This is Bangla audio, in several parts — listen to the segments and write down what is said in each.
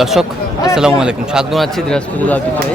দর্শক আসসালামু আলাইকুম, স্বাগত জানাচ্ছি দিনাজপুর জেলা ঐতিহ্যবাহী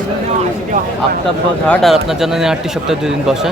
আফতাবগঞ্জ হাট। আর আপনার জানেন হাটটি সপ্তাহে 2 দিন বসে,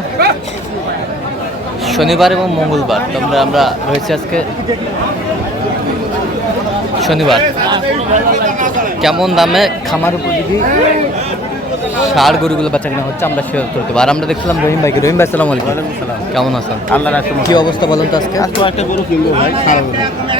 শনিবার এবং মঙ্গলবার। তো আমরা রয়েছি আজকে শনিবার। কেমন দামে খামার উপযোগী ষাঁড় গরুগুলো বেচা কেনা হচ্ছে আমরা শেয়ার করতে পারি। আর আমরা দেখছিলাম রহিম ভাইকে। রহিম ভাই আসসালামু আলাইকুম, কেমন আছেন? কি অবস্থা বলেন তো আজকে? একটা গরু কিনবো ভাই,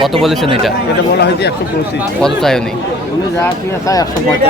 কত বলেছেন এটা? এটা বলা হয়েছে 125। কত চাইও নেই? উনি যা ঠিক আছে 145।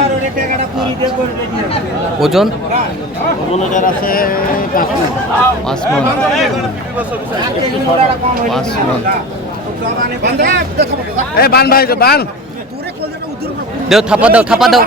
ওজন? ওজন এটার আছে 5 মণ। 5 মণ। 5 মণ। এই বান ভাই, বান দেও, থাপা দাও, থাপা দাও।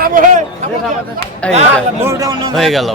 এই হয়ে গেল,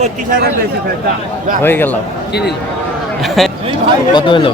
হয়ে গেল। কত হলো?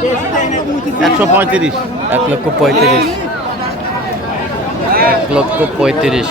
135। 1,35,000। 1,35,000।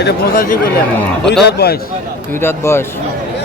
এটা 85 করলাম। দুই দাঁত বয়স। 2 দাঁত বয়স।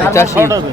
85।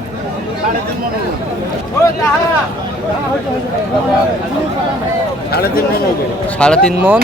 3.5 মণ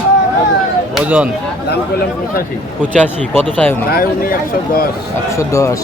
ওজন। দাম করলাম 85। 85। কত চাই উনি? তাই উনি 110। 110।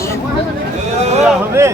110।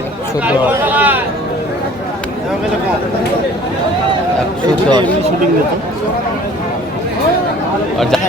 110। শুটিং নিত আর যা-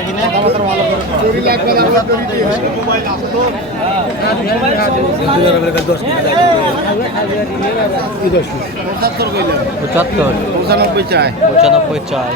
পঁচাত্তর। 95 চাই। 95 চাই।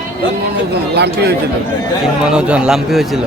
লাম্পি হয়েছিল। 3 মণ ওজন, লাম্পি হয়েছিল।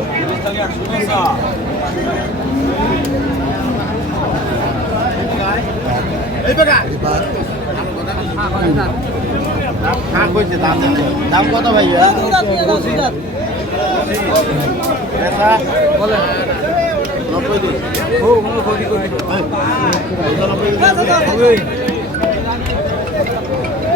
দাম কত ভাইয়া?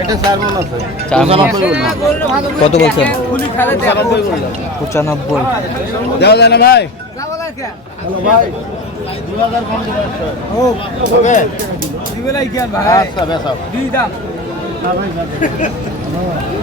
এটা 4 মণ আছে। 4 মণ। 95 বললাম। কত বলছেন? 95 বললাম। 95। দেওয়া যায় না ভাই? হ্যালো ভাই, 2000 কম দিলে হবে? আচ্ছা বেসাও।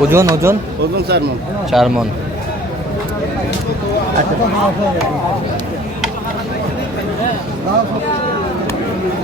ওজন? ওজন ওজন 4 মণ। 4 মণ।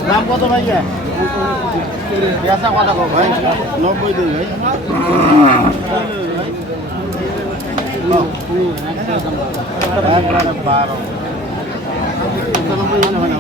দাম কত ভাইয়া? বেচা কত কো ভাই? 90 দিন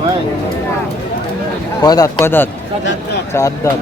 ভাই। কয় দাঁত? কয় দাঁত? 4 দাঁত।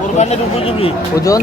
কোরবানির উপযোগী। ওজন?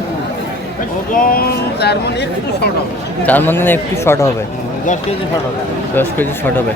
ওজন 4 মণ, একটু শর্ট হবে। 4 মণ একটু শর্ট হবে। 10 কেজি শর্ট হবে। 10 কেজি শর্ট হবে।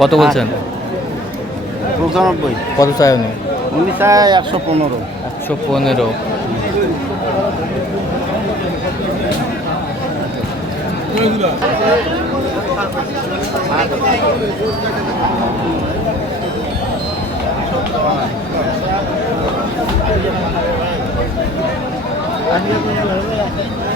কত বলছেন? 95। কত চাই উনি? উনি চায় 115। 115।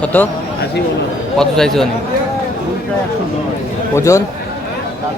কত? 80 বললাম। কত চাইছে উনি? উনিটা 110। ওজন? 4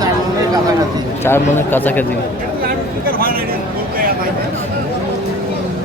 4 মণের কাছাকাছি। মণের কাছাকাছি।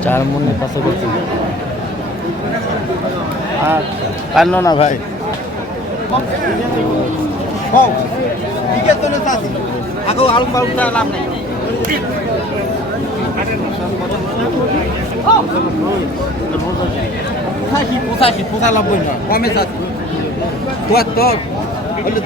4 মণের কাছাকাছি। আর পারল না ভাই।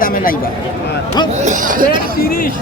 দামে নাই বা 30।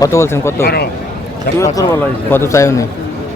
কত বলছেন? কত? 74 বলা হয়েছে। কত চাই উনি?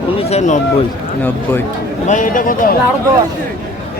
উনি চাই 90। 90। ভাই এটা কত?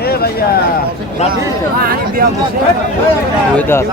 এ ভাইয়া দুই দাঁত।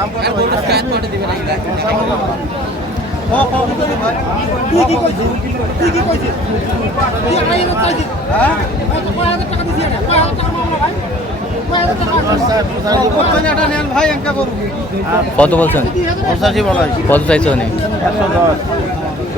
কত বলছেন? 85 বলা হয়েছে। কত চাইছো নি?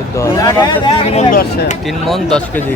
110 3 মণ 10 এর। 3 মন 10 কেজি।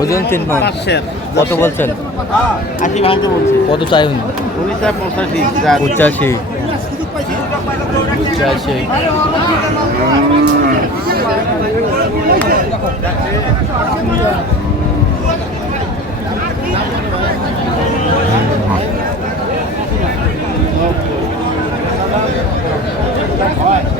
ওজন 3 মন। কত বলছেন? 80 ভাঙতে বলছে। কত চাই উনি? উনি চায় 85 85। 85।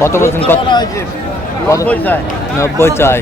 কত বলছেন? কত? 90 চায়। 90 চাই।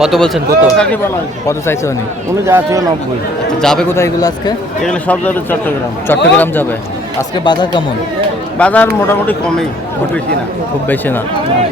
কত বলছেন? কত? 85 বলা হয়েছে। কত চাইছে উনি? উনি যা আছে 90। আচ্ছা, যাবে কোথায় এগুলো আজকে? এগুলো সব যাবে চট্টগ্রাম। চট্টগ্রাম যাবে। আজকে বাজার কেমন? বাজার মোটামুটি কমেই, খুব বেশি না। খুব বেশি না।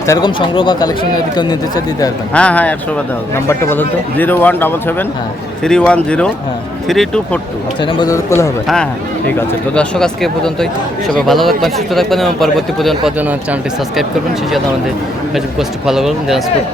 সেরকম সংগ্রহ বা কালেকশন যদি কেউ নিতে চায় দিতে পারবেন। হ্যাঁ হ্যাঁ 100 বাদে হবে। নাম্বারটা বলুন তো। 0177 হ্যাঁ 310 হ্যাঁ 3242। আচ্ছা, নাম্বার করলে হবে। হ্যাঁ হ্যাঁ। ঠিক আছে। তো দর্শক, আজকে এ পর্যন্তই। সবাই ভালো থাকবেন, সুস্থ থাকবেন এবং পরবর্তী প্রজন্ম চ্যানেলটি সাবস্ক্রাইব করবেন। সেই সাথে আমাদের ফেসবুক পোস্ট ফলো করবেন,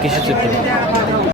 কৃষি চিত্র।